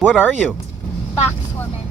What are you? Box woman.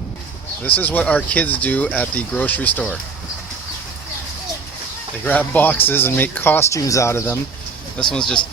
This is what our kids do at the grocery store. They grab boxes and make costumes out of them. This one's just...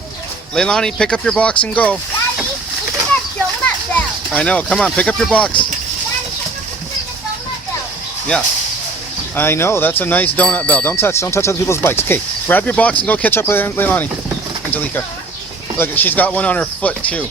Leilani, pick up your box and go. Daddy, look at that donut bell. I know. Come on, pick up your box. Daddy, look at the donut bell. Yeah. I know. That's a nice donut bell. Don't touch other people's bikes. Okay, grab your box and go catch up with Leilani. Angelica. Look, she's got one on her foot, too.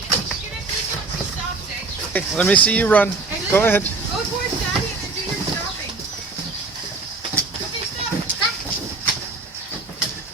Okay, let me see you run. Go ahead. Go towards Daddy and then do your stopping.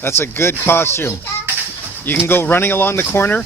That's a good costume. You can go running along the corner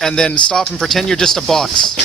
and then stop and pretend you're just a box.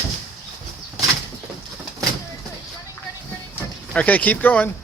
Okay, keep going.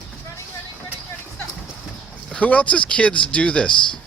Who else's kids do this?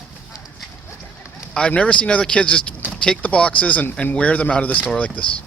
I've never seen other kids just take the boxes and wear them out of the store like this.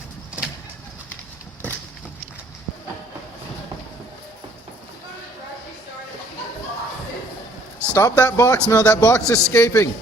Stop that box, Mel. That box is escaping.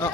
Oh,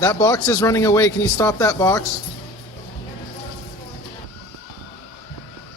that box is running away. Can you stop that box?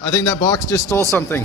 I think that box just stole something.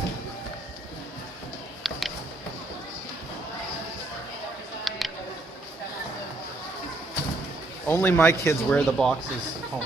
Only my kids wear the boxes home.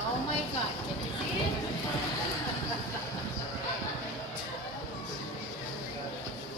Oh my God, can you see it?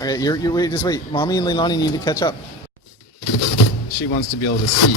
Alright, wait, just wait. Mommy and Leilani need to catch up. She wants to be able to see.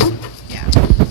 Yeah.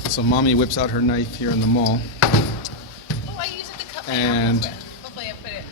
So Mommy whips out her knife here in the mall. Oh, I use it to cut my And apple. Hopefully I put it.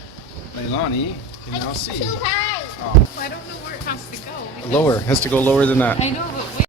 Leilani can now see. Too high. Oh, I don't know where it has to go. because- lower. Has to go lower than that. I know, but wait.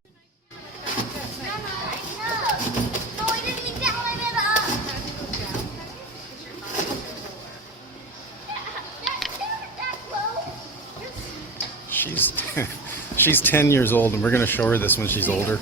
No, I didn't mean that one up. She's 10 years old, and we're gonna show her this when she's older.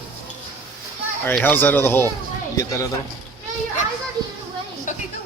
All right, how's that out of the hole? You get that out of the hole? No, your eyes are the other way. Okay, go.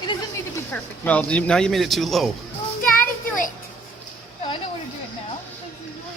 It doesn't need to be perfect. Well, now you made it too low. Daddy, do it. No, I know where to do it now. This is where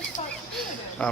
it's supposed to do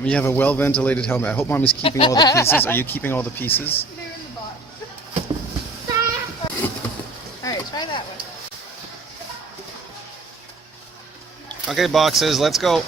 it. You have a well-ventilated helmet. I hope Mommy's keeping all the pieces. Are you keeping all the pieces? They're in the box. All right, try that one. Okay, boxes, let's go. Okay.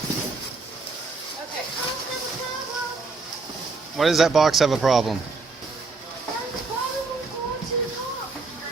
Why does that box have a problem?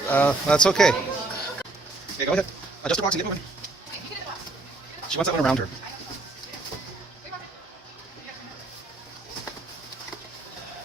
That's okay. Okay, go ahead. Adjust the box and get moving. She wants that one around her.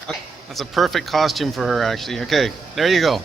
Okay, that's a perfect costume for her, actually. Okay, there you go.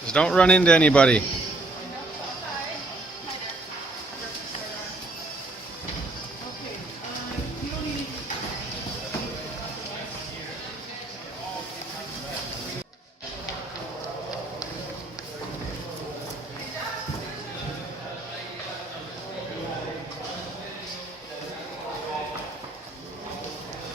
Just don't run into anybody.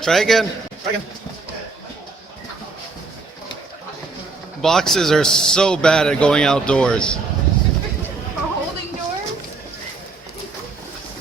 Try again. Try again. Boxes are so bad at going outdoors. For holding doors?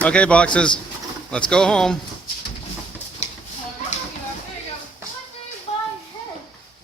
Okay, boxes. Let's go home. There you go. What's my head?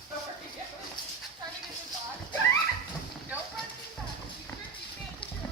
Trying to get the box. Don't run too fast. You can't put your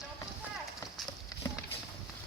don't pull back.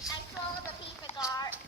I swallowed a piece of garlic.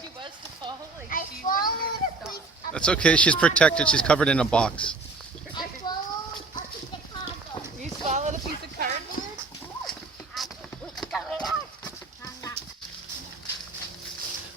She was to fall. Like I she swallowed a piece of That's okay. She's protected. She's covered in a box. I swallowed a piece of cardboard. You swallowed a piece of cardboard?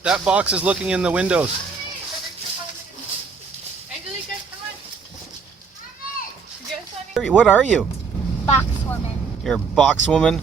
That box is looking in the windows. Angelica, come on. You guys want any? What are you? Box woman. You're a box woman.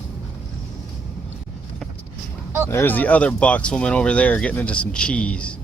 Oh, There's the other box woman over there getting into some cheese.